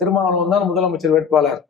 திருமாவளவன் தான் முதலமைச்சர் வேட்பாளர்.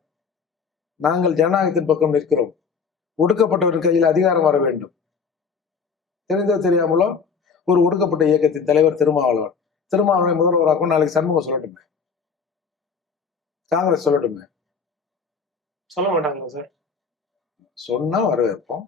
நாங்கள் ஜனநாயகத்தின் பக்கம் நிற்கிறோம். ஒடுக்கப்பட்டவரின் கையில் அதிகாரம் வர வேண்டும். தெரிந்தோ தெரியாமலோ ஒரு ஒடுக்கப்பட்ட இயக்கத்தின் தலைவர் திருமாவளவன். திருமாவளவனை முதல்வராக்கும் நாளைக்கு சண்முகம் சொல்லட்டுமே, காங்கிரஸ் சொல்லட்டுமே. சொல்ல மாட்டாங்களா சார்? சொன்னா வரவேற்போம்.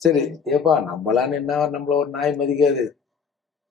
சரி ஏப்பா நம்மளான்னு என்ன, நம்மள ஒரு நாய் மதிக்காது,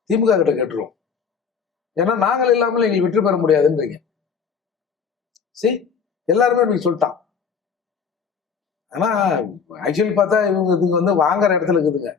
திமுக கிட்ட கேட்டுருவோம். ஏன்னா நாங்கள் இல்லாமல் எங்களுக்கு வெற்றி பெற முடியாதுன்றீங்க. சரி எல்லாருமே நீங்க சொல்லிட்டான். ஆனா ஆக்சுவலி பார்த்தா இவங்க இதுங்க வந்து வாங்குற இடத்துல இருக்குதுங்க.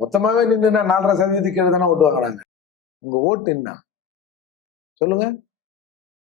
மொத்தமாவே நின்று 4.5% கீழே தானே ஓட்டு வாங்குறாங்க. உங்க ஓட்டு என்ன சொல்லுங்க?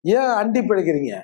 ஏன் அண்டி பிழைக்கிறீங்க?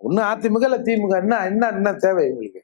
ஒண்ணு அதிமுக இல்ல திமுக. என்ன என்ன என்ன தேவை உங்களுக்கு?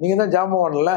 நீங்க தான் ஜாம்பவான்ல,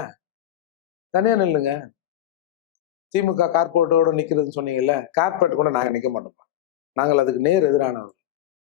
தனியா நில்லுங்க. திமுக கார்பரேட்டோட நிக்கிறதுன்னு சொன்னீங்கல்ல, கார்பரேட் கூட நாங்க நிக்க மாட்டோம். நாங்கள் அதுக்கு நேர் எதிரானவர்கள்.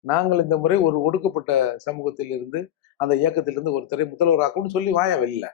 நாங்கள் இந்த முறை ஒரு ஒடுக்கப்பட்ட சமூகத்தில் இருந்து, அந்த இயக்கத்திலிருந்து ஒருத்தரை முதல்வராக்கும்னு சொல்லி வாயா வெளியில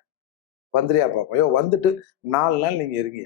வந்துறியா பாப்போம். வந்துட்டு 4 நாள் நீங்க இருங்க.